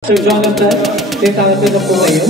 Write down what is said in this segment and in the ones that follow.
Sir Jonathan, tinatawag na po kayo.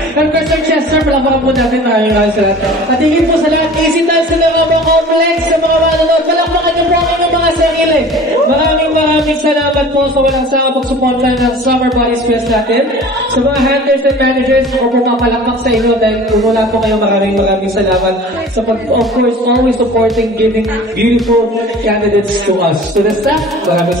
And Sir Chester, palapakan po natin tayo sa lahat. At higit po sa lahat, easy time sa Naramo Complex, sa mga manonood, palakpakan niyo po ang inyong mga sarili. Maraming salamat po sa walang saka pagsuporta ng Summer Bodies Fest natin. Sa mga handlers and managers, ako po papalakpak sa inyo dahil wala po kayo maraming salamat sa of course, always supporting, giving beautiful candidates to us. To the staff, maraming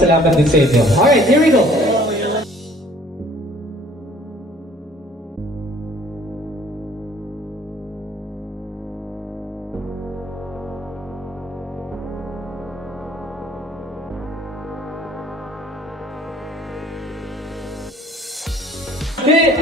salamat din sa inyo. Alright, here we go.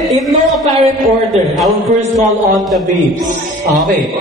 In no apparent order, I will first call on the babes. Okay.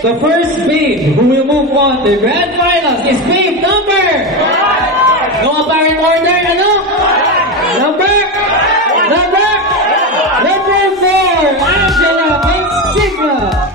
The first babe who will move on to the grand finals is babe number 1. No apparent order, ano? Number 4, Angela Sigma.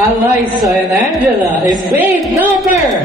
Alyssa and Angela is babe number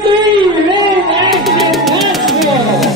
3, Rain Action Nashville.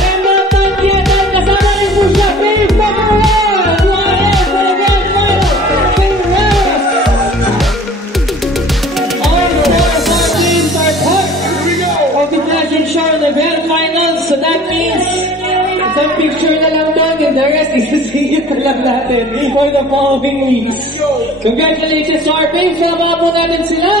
So that means, isang picture na lang doon, and the rest isisingit na lang natin for the following weeks. Congratulations to our babes! Salamat po natin sila!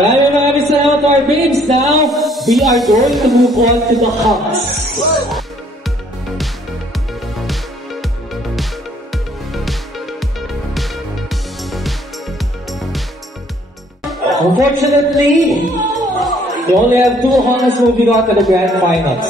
Maraming salamat to our babes. Now, we are going to move on to the hunts. Unfortunately, they only have 2 hunts moving on to the grand finals.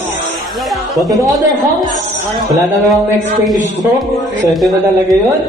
But the other hunts, wala na namang next stage ko. So ito na talaga yun.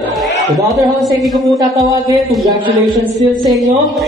The other hunts, hindi ko po tatawagin. Congratulations still sa inyo.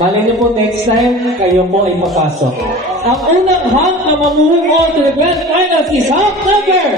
Malay niyo po next time, kayo po ay papasok. Ang unang hunt na mamove on to the grand finals is hunt number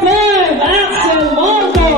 5, Axel Mongo.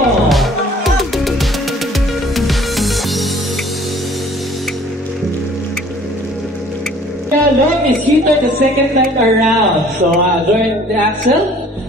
Love is heated the second time around. So during the Axel,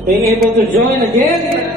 being able to join again,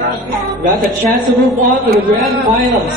got a chance to move on to the grand finals.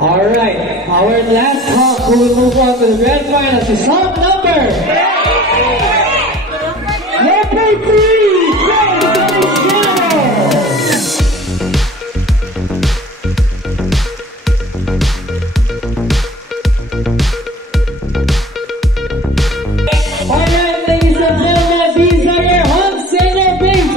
Alright, our last hawk who will move on to the grand finals is hawk number 3.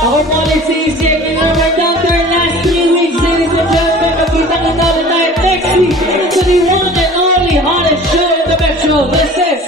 Our policy is taking over down their last 3 weeks, ladies and gentlemen. Makita nyo na tonight next week to the one and only hottest show in the Metro. This is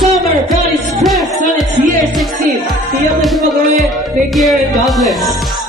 Summer Bodies Fest on its year 16. See you later, take care and God bless.